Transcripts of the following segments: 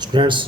Students,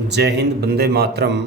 जय हिंद, वंदे मातरम।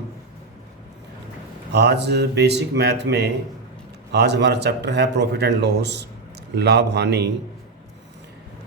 आज basic math में आज हमारा चैप्टर है प्रॉफिट एंड लॉस, लाभ हानि।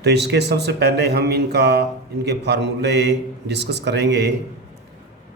तो इसके सबसे पहले हम इनके फार्मूले डिस्कस करेंगे,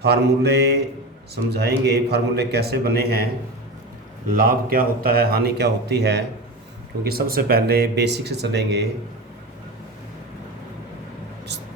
फार्मूले समझाएंगे, फार्मूले कैसे बने हैं, लाभ क्या होता है, हानि क्या होती है। क्योंकि सबसे पहले बेसिक से चलेंगे,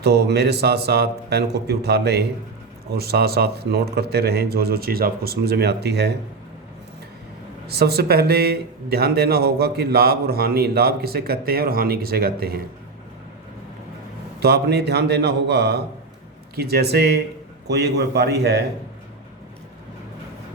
तो मेरे साथ साथ पेन कॉपी उठा लें और साथ साथ नोट करते रहें जो जो चीज़ आपको समझ में आती है। सबसे पहले ध्यान देना होगा कि लाभ और हानि, लाभ किसे कहते हैं और हानि किसे कहते हैं। तो आपने ध्यान देना होगा कि जैसे कोई एक व्यापारी है,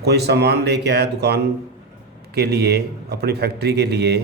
कोई सामान लेके आया दुकान के लिए, अपनी फैक्ट्री के लिए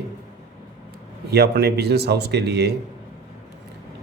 या अपने बिजनेस हाउस के लिए,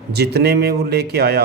जितने में वो लेके आया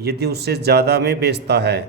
यदि उससे ज़्यादा में बेचता है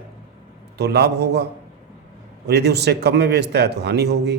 तो लाभ होगा, और यदि उससे कम में बेचता है तो हानि होगी।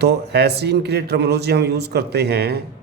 तो ऐसी इनके लिए टर्मिनोलॉजी हम यूज़ करते हैं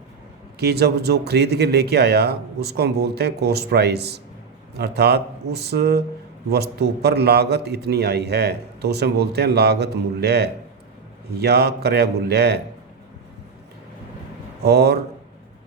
कि जब जो खरीद के लेके आया उसको हम बोलते हैं कॉस्ट प्राइस, अर्थात उस वस्तु पर लागत इतनी आई है तो उसे हम बोलते हैं लागत मूल्य या क्रय मूल्य। और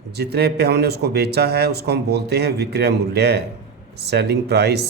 जितने पे हमने उसको बेचा है उसको हम बोलते हैं विक्रय मूल्य, सेलिंग प्राइस।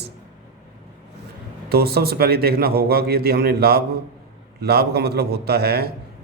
तो सबसे पहले देखना होगा कि यदि हमने लाभ का मतलब होता है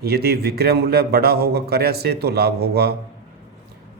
यदि विक्रय मूल्य बड़ा होगा क्रय से तो लाभ होगा,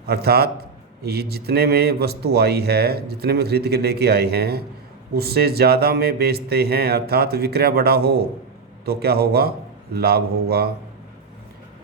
अर्थात ये जितने में वस्तु आई है, जितने में खरीद के लेके आए हैं उससे ज़्यादा में बेचते हैं, अर्थात विक्रय बड़ा हो तो क्या होगा, लाभ होगा।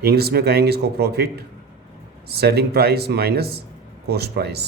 इंग्लिश में कहेंगे इसको profit, selling price minus cost price.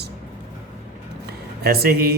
ऐसे ही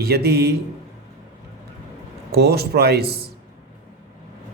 यदि कॉस्ट प्राइस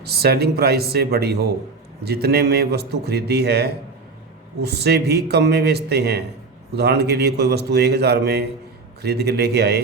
सेलिंग प्राइस से बड़ी हो, जितने में वस्तु खरीदी है उससे भी कम में बेचते हैं, उदाहरण के लिए कोई वस्तु 1000 में खरीद के लेके आए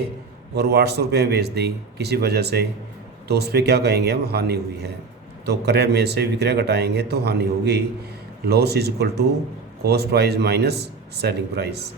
और वो 800 रुपये में बेच दी किसी वजह से, तो उस पर क्या कहेंगे हम, हानि हुई है। तो क्रय में से विक्रय घटाएंगे तो हानि होगी। Loss is equal to cost price minus selling price.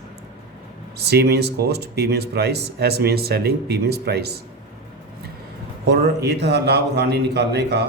C means cost, P means price, S means selling, P means price. और ये था लाभ और हानि निकालने का।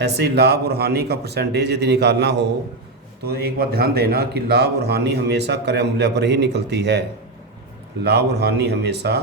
ऐसे ही लाभ और हानि का परसेंटेज यदि निकालना हो तो एक बात ध्यान देना कि लाभ और हानि हमेशा क्रय मूल्य पर ही निकलती है। लाभ और हानि हमेशा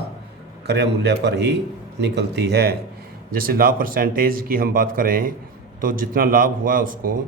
क्रय मूल्य पर ही निकलती है। जैसे लाभ परसेंटेज की हम बात करें तो जितना लाभ हुआ उसको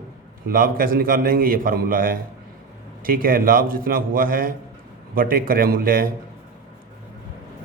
लाभ कैसे निकाल लेंगे, ये फार्मूला है, ठीक है। लाभ जितना हुआ है बटे क्रय मूल्य,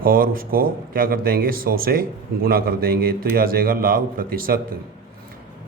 और उसको क्या कर देंगे, 100 से गुणा कर देंगे तो ये आ जाएगा लाभ प्रतिशत।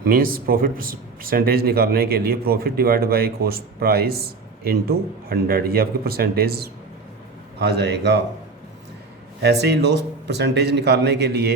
मीन्स प्रॉफिट परसेंटेज निकालने के लिए profit divide by cost price into 100, ये आपकी परसेंटेज आ जाएगा। ऐसे ही लॉस परसेंटेज निकालने के लिए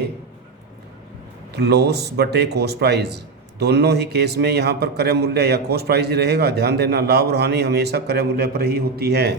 तो लॉस बटे कॉस्ट प्राइस, दोनों ही केस में यहाँ पर क्रय मूल्य या कॉस्ट प्राइस ही रहेगा। ध्यान देना, लाभ और हानि हमेशा क्रय मूल्य पर ही होती है,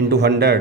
इंटू 100।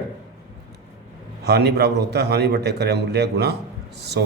हानि बराबर होता है हानि बटे क्रय मूल्य गुणा 100।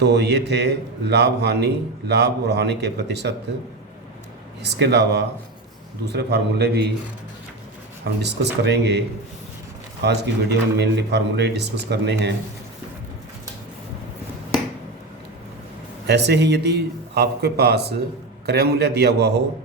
तो ये थे लाभ और हानि के प्रतिशत। इसके अलावा दूसरे फार्मूले भी हम डिस्कस करेंगे। आज की वीडियो में मेनली फार्मूले डिस्कस करने हैं। ऐसे ही यदि आपके पास क्रय मूल्य दिया हुआ हो,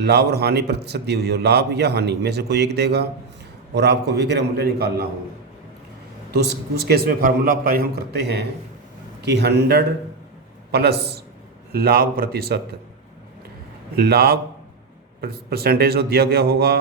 लाभ और हानि प्रतिशत दी हुई हो, लाभ या हानि में से कोई एक देगा, और आपको विक्रय मूल्य निकालना हो तो उस केस में फार्मूला अप्लाई हम करते हैं कि 100 प्लस लाभ प्रतिशत, लाभ परसेंटेज तो दिया गया होगा,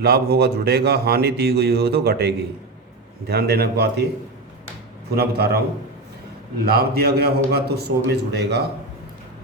लाभ होगा जुड़ेगा, हानि दी गई हो तो घटेगी। ध्यान देना बात, ये पुनः बता रहा हूँ, लाभ दिया गया होगा तो 100 में जुड़ेगा,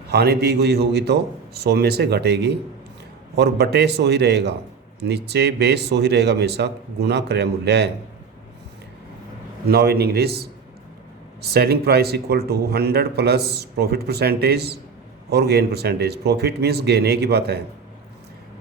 हानि दी गई होगी तो 100 में से घटेगी, और बटे 100 ही रहेगा, नीचे बेस 100 ही रहेगा हमेशा, गुणा क्रय मूल्य है। Now in English, selling price equal to 100 plus profit percentage और gain percentage. Profit means gain, एक ही बात है,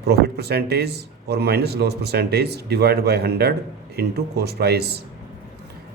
प्रॉफिट परसेंटेज और minus loss percentage divide by 100 into cost price,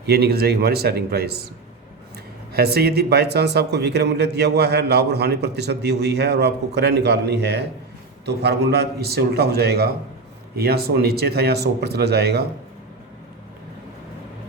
ये निकल जाएगी हमारी सेलिंग प्राइस। ऐसे यदि बाई चांस आपको विक्रय मूल्य दिया हुआ है, लाभ और हानि प्रतिशत दी हुई है और आपको क्रय निकालनी है तो फार्मूला इससे उल्टा हो जाएगा, यहाँ 100 नीचे था, यहाँ 100 ऊपर चला जाएगा,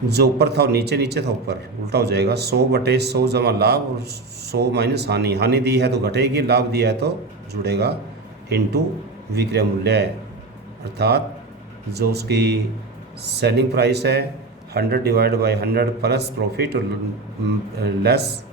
जो ऊपर था वो नीचे, नीचे था ऊपर, उल्टा हो जाएगा। 100/100 जमा लाभ और 100 माइनस हानि। हानि दी है तो घटेगी, लाभ दिया है तो जुड़ेगा, इनटू विक्रय मूल्य है। अर्थात जो उसकी सेलिंग प्राइस है 100 divide by 100 plus profit less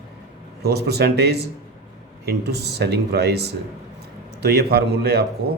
loss percentage into selling price. तो ये फार्मूले आपको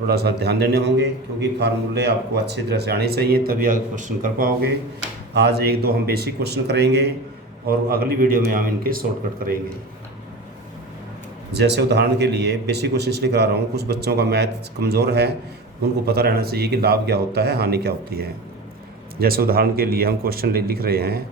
थोड़ा सा ध्यान देने होंगे, क्योंकि फार्मूले आपको अच्छी तरह से आने चाहिए, तभी आप क्वेश्चन कर पाओगे। आज 1-2 हम बेसिक क्वेश्चन करेंगे और अगली वीडियो में हम इनके शॉर्टकट करेंगे। जैसे उदाहरण के लिए बेसिक क्वेश्चन इसलिए करा रहा हूँ, कुछ बच्चों का मैथ कमज़ोर है, उनको पता रहना चाहिए कि लाभ क्या होता है, हानि क्या होती है। जैसे उदाहरण के लिए हम क्वेश्चन लिख रहे हैं,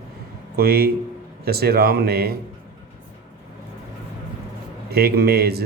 कोई जैसे राम ने एक मेज़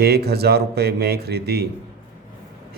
1000 रुपये में खरीदी,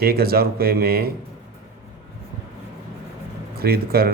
1000 रुपये में खरीद कर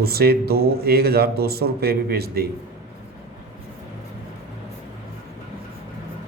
उसे 1200 रुपये में बेच दी,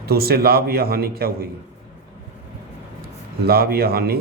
तो उसे लाभ या हानि क्या हुई? लाभ या हानि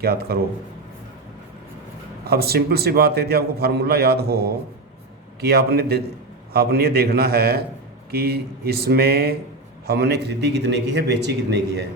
ज्ञात करो। अब सिंपल सी बात है कि आपको फार्मूला याद हो कि आपने ये देखना है कि इसमें हमने खरीदी कितने की है, बेची कितने की है।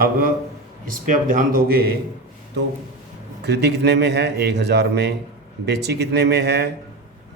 अब इस पर आप ध्यान दोगे तो खरीदी कितने में है, 1000 में, बेची कितने में है,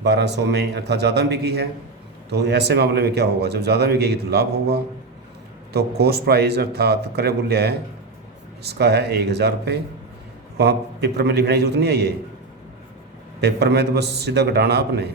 1200 में, अर्थात ज़्यादा बिकी है। तो ऐसे मामले में क्या होगा, जब ज़्यादा बिकेगी तो लाभ होगा। तो कॉस्ट प्राइस अर्थात क्रय मूल्य है इसका है 1000 रुपये। वहाँ पेपर में लिखने की जरूरत नहीं है, ये पेपर में तो बस सीधा घटाना आपने,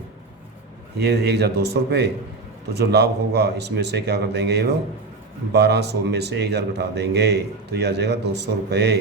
ये 1200 रुपये। तो जो लाभ होगा इसमें से क्या कर देंगे, वो 1200 में से 1000 घटा देंगे, तो ये आ जाएगा 200 रुपये।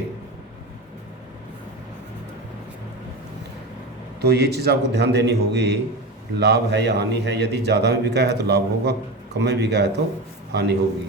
तो ये चीज़ आपको ध्यान देनी होगी, लाभ है या हानि है। यदि ज़्यादा में बिका है तो लाभ होगा, कम में बिका है तो हानि होगी।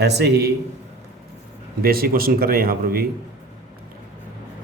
ऐसे ही बेसिक क्वेश्चन कर रहे हैं यहाँ पर भी।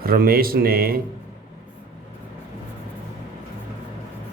रमेश ने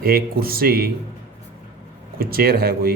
एक कुर्सी, कोई चेयर है कोई,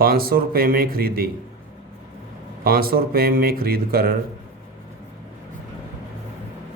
500 रुपये में खरीदी, 500 रुपये में खरीद कर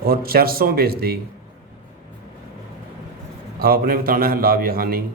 और 400 में बेच दी। आपने बताना है लाभ या हानि।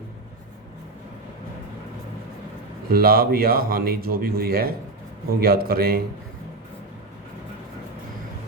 लाभ या हानि जो भी हुई है वो ज्ञात करें।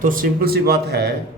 तो सिंपल सी बात है,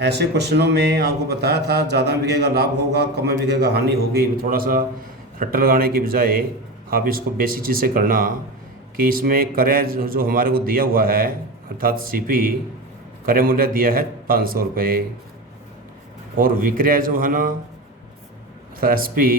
ऐसे क्वेश्चनों में आपको बताया था ज़्यादा बिकेगा लाभ होगा, कम में बिकेगा हानि होगी। थोड़ा सा रट्टा लगाने की बजाय आप इसको बेसिक चीज़ से करना कि इसमें क्रय जो हमारे को दिया हुआ है अर्थात सीपी, क्रय मूल्य दिया है 500 रुपये, और विक्रय जो है ना एसपी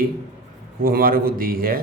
वो हमारे को दी है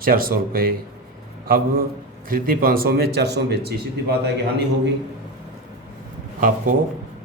400 रुपये। अब खरीदी 500 में, 400 में बेची, सीधी बात है कि हानि होगी। आपको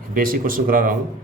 बेसिक क्वेश्चन करा रहा हूँ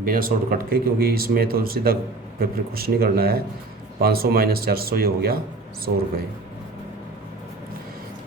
बिना शॉर्टकट के, क्योंकि इसमें तो सीधा पेपर क्वेश्चन ही करना है। 500 माइनस 400 ये हो गया 100 रुपये।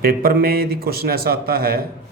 पेपर में यदि क्वेश्चन ऐसा आता है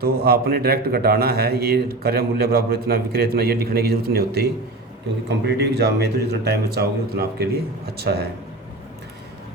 तो आपने डायरेक्ट घटाना है, ये क्रय मूल्य बराबर इतना, विक्रय इतना, ये लिखने की जरूरत नहीं होती, क्योंकि कॉम्पिटिटिव एग्जाम में तो जितना टाइम बचाओगे उतना आपके लिए अच्छा है।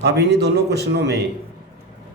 अब इन्हीं दोनों क्वेश्चनों में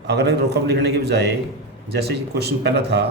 अगर रोकअप लिखने के बजाय, जैसे क्वेश्चन पहला था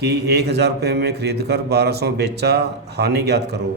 कि 1000 रुपये में खरीद कर 1200 में बेचा, हानि ज्ञात करो,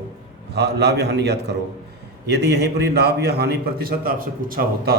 लाभ या हानि ज्ञात करो। यदि यहीं पर ही लाभ या हानि प्रतिशत आपसे पूछा होता,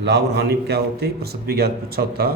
लाभ और हानि क्या होती प्रतिशत भी ज्ञात पूछा होता,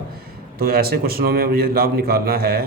तो ऐसे क्वेश्चनों में ये लाभ निकालना है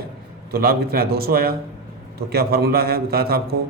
तो लाभ कितना है, 200 आया। तो क्या फार्मूला है बताया था आपको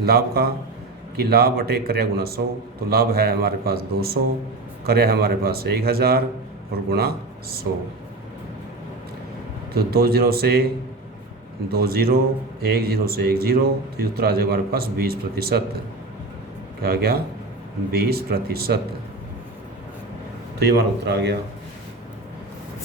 लाभ का, कि लाभ बटे क्रय गुणा 100। तो लाभ है हमारे पास 200, क्रय है हमारे पास 1000 और गुणा 100। तो 2 0 से 2 0, 1 0 से 1 0, तो उत्तर आ जाएगा हमारे पास 20%। क्या आ गया, 20%। तो ये हमारा उत्तर आ गया।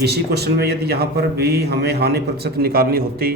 इसी क्वेश्चन में यदि यहाँ पर भी हमें हानि प्रतिशत निकालनी होती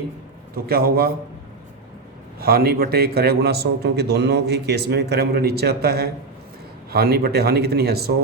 तो क्या होगा, हानि बटे क्रय गुणा 100, क्योंकि दोनों ही केस में क्रय मूल्य नीचे आता है। हानि बटे हानि कितनी है 100,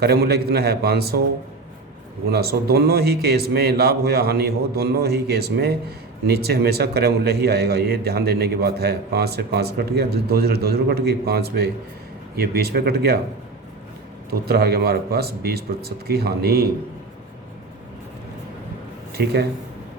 क्रय मूल्य कितना है 500 गुणा 100। दोनों ही केस में लाभ हो या हानि हो, दोनों ही केस में नीचे हमेशा क्रय मूल्य ही आएगा। ये ध्यान देने की बात है। 5 से 5 कट गया, 2 0 2 0 कट गई, 5 पे ये 20 पे कट गया, तो उत्तर आ गया हमारे पास 20% की हानि। ठीक है।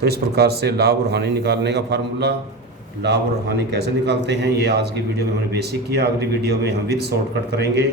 तो इस प्रकार से लाभ और हानि निकालने का फार्मूला, लाभ और हानि कैसे निकालते हैं, ये आज की वीडियो में हमने बेसिक किया। अगली वीडियो में हम विद शॉर्टकट करेंगे,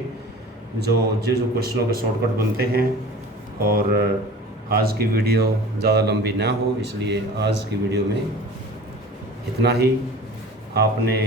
जो क्वेश्चनों के शॉर्टकट बनते हैं। और आज की वीडियो ज़्यादा लंबी ना हो, इसलिए आज की वीडियो में इतना ही। आपने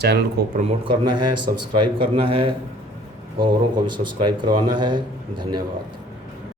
चैनल को प्रमोट करना है, सब्सक्राइब करना है और औरों को भी सब्सक्राइब करवाना है। धन्यवाद।